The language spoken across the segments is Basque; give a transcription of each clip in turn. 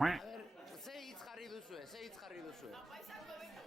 A ber, ze hitz jarri duzue, ze hitz jarri duzue? Apaizako beto.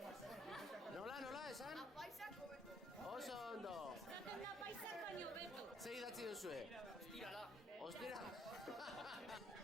Nola, esan? Apaizako beto. Oso ondo. Zaten da paisak baino beto. Ze idatzi duzue? Ostirala. Ostira?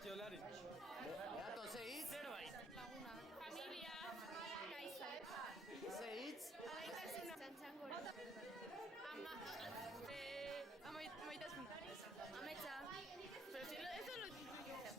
Txolari. Beato, ze hitz? Zerbait. Laguna. Familia. Kaisa. Ze hitz? Amaitasuna. Txantxangora. Amaitasuna. Ametsa. Pero si eso lo...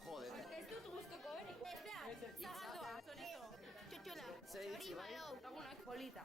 Joder. Ez dut gustuko, Espera. Zagardoa. Zorizo. Txotxola. Ze hitz, bai? Lagunak. Polita.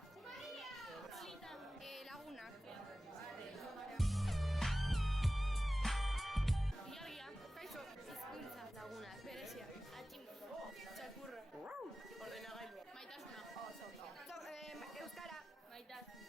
Polita. Lagunak. Ilargia. Kaixo. Hizkuntza. Lagunak. Berezia. Atximbo. Txakurra. Ordenagailua. Maitasuna. Euskara. Maitasuna.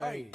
Hey.